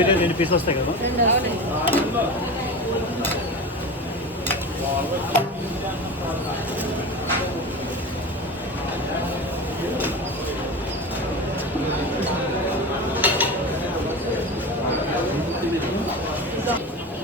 బిర్యానీ 2 పీసులు వస్తాయి కదా.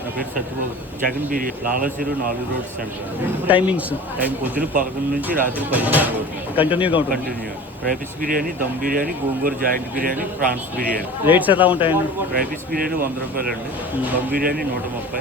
నా పేరు సత్యబాబు. జగన్ బిర్యానీ లాలసీరు 4 రోడ్స్ సెంటర్. టైమింగ్స్ టైం పొద్దున 11 నుంచి రాత్రి 10 వరకు కంటిన్యూగా ఉంటుంది. Continue. Fry piece biryani, dum biryani, gongura joint biryani, prawns biryani. Rates ఎలా ఉంటాయండి? ఫ్రై పీస్ బిర్యానీ 100 రూపాయలు అండి. దమ్ బిర్యానీ 130.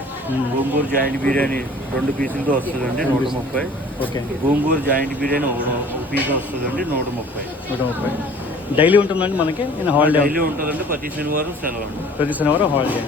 గోంగూర జాయింట్ బిర్యానీ 2 పీసులతో వస్తుందండి 130. Okay. Gongura joint biryani 1 piece వస్తుందండి 130. 130. డైలీ ఉంటుందండి మనకి? నేను హాలిడే డైలీ ఉంటుందండి. ప్రతి శనివారం సెలవు అండి. ప్రతి శనివారం హాలిడే.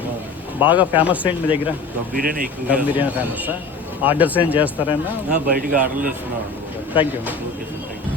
బాగా ఫేమస్ ఏంటి మీ దగ్గర? దమ్ బిర్యానీ ఎక్కువ. దమ్ బిర్యానీ ఫేమస్. ఆర్డర్స్ ఏం చేస్తారన్నా? బయటికి ఆర్డర్లు ఇస్తున్నామండి. Thank you. Okay sir, thank you.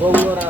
Gongura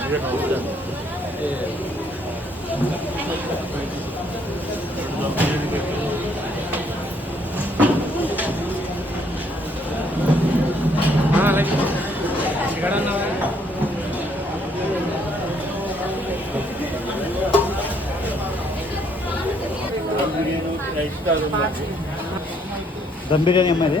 dum biryani అమ్మాయి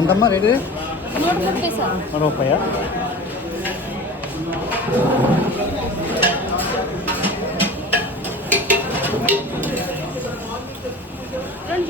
ఎంతమ్మా రేటు? 130.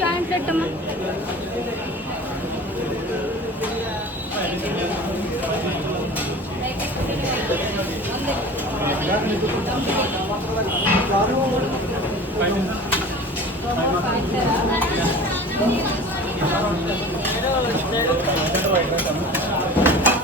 జాయింట్ పెట్టమ్మా.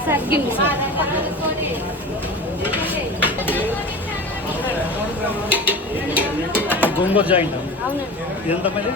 సగ్గింది సార్. గోంగూర జాయింట్ అవునండి. ఎంత ఇది?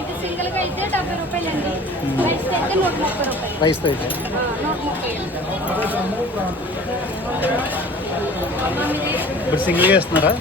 ఇది సింగిల్గా అయితే 70 రూపాయలండి. రైస్ అయితే 130 రూపాయలు. రైస్తో అయితే 130. ఇప్పుడు సింగిల్గా వేస్తున్నారా?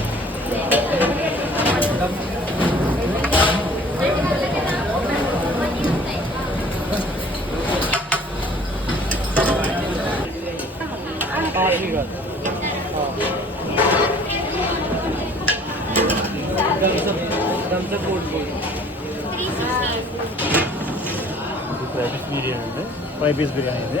ఫ్రై పీస్ బిర్యానీ ఇది.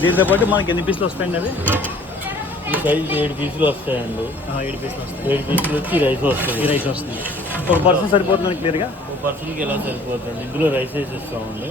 దీంతో పాటు మనకి ఎన్ని పీసులు వస్తాయండి అవి? ఈ సైజు 7 పీసులు వస్తాయండి. 7 పీసులు వస్తాయి. 7 పీసులు వచ్చి రైస్ వస్తుంది. ఈ రైస్ వస్తుంది. ఒక పర్సన్ సరిపోతుంది క్లియర్గా? ఒక పర్సన్కి ఎలా సరిపోతుంది? ఇందులో రైస్ వేసి ఇస్తామండి.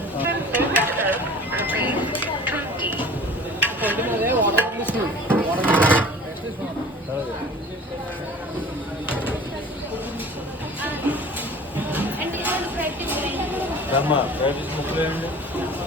దమ్మ ఫ్రై పీస్ ముక్కలు వేయండి.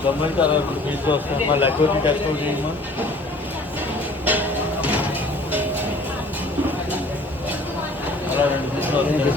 దమ్మ అయితే అలా 2 పీసులు వస్తాయి. మళ్ళీ ఎక్కువ టెస్ట్ అవుట్ చేయమ్మా. అలా 2 పీసులు వస్తాయి.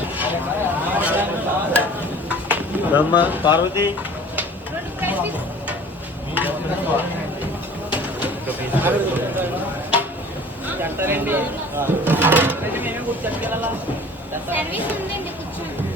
దమ్మ పార్వతి చెప్తారండి. మేమే గుర్తు చెట్టుకెళ్ళాలా? సర్వీస్ ఉందండి కూర్చోండి.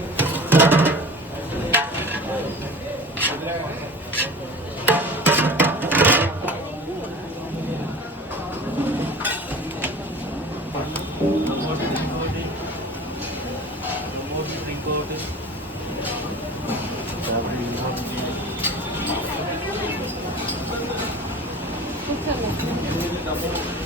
కూర్చోండి.